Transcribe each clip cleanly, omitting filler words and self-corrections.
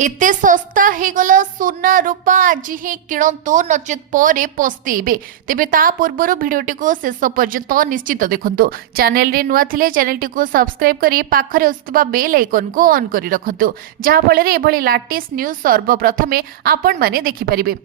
एते सस्ता हेगला सोना रूपा आज ही किणतु नचेत परे पस्तेबे तेबे ता पूर्वर भिडियोटी को शेष पर्यंत निश्चित देखंतु। चैनल रे नुआ थिले चैनल टी को सब्सक्राइब करी पाखरे आସୁଥିବା बेल आइकन को ऑन करी रखंतु, जहा फଳରେ एभଳି लेटेस्ट न्यूज सर्वप्रथमे आपण माने देखि परिबे।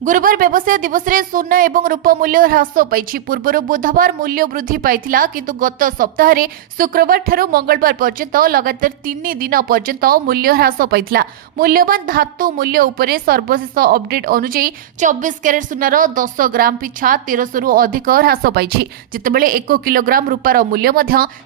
गुरुवार व्यवसाय दिवस रे सोना एवं रूपा मूल्य ह्रास पाई। पूर्व बुधवार मूल्य वृद्धि पाइथिला, किंतु गत सप्ताह रे शुक्रवार ठारू मंगलवार पर्यंत लगातार 3 दिन पर्यंत मूल्य ह्रास पाइथिला। मूल्यवान धातु मूल्य उपरे सर्वशेष अपडेट अनुसार 24 कैरेट सोनार 10 ग्राम पिछा 1300 रु अधिक ह्रास पाई, जितेबेले 1 किलोग्राम रूपार मूल्य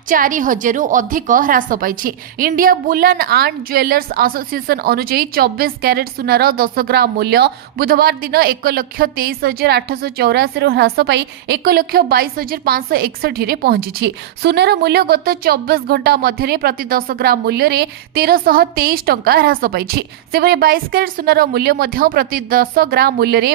4000 रु अधिक ह्रास पाई। India bullion and jewellers association अनुसार 24 कैरेट सोनार 10 ग्राम मूल्य बुधवार दिन 1,23,884 ह्रास पाई 1,22,561 रे पहुंची। सोनार मूल्य गत 24 घंटा मध्य प्रति 10 ग्राम मूल्य रे 1323 टंका ह्रास पाई। सेबरे 22 कैरेट सोनार मूल्य प्रति 10 ग्राम मूल्य रे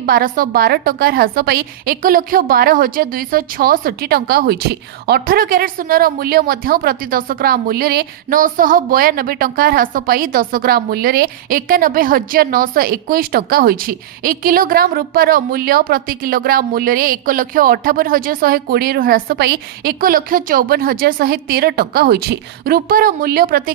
1212 टंका ह्रास पाई 1,12,266 टंका होईछि। 18 कैरेट सोनार मूल्य प्रति 10 ग्राम मूल्य रे 992 टंका ह्रास पाई 10 ग्राम मूल्य रे 91,921 टंका होईछि। 1 किलोग्राम रूपार मूल्य प्रति किलोग्राम मूल्य रे 1,58,120 ह्रास पाई 1,54,113 टंका होईछि। रूपार मूल्य प्रति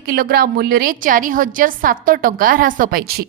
किलोग्राम मूल्य रे 4,007 टंका ह्रास पाई।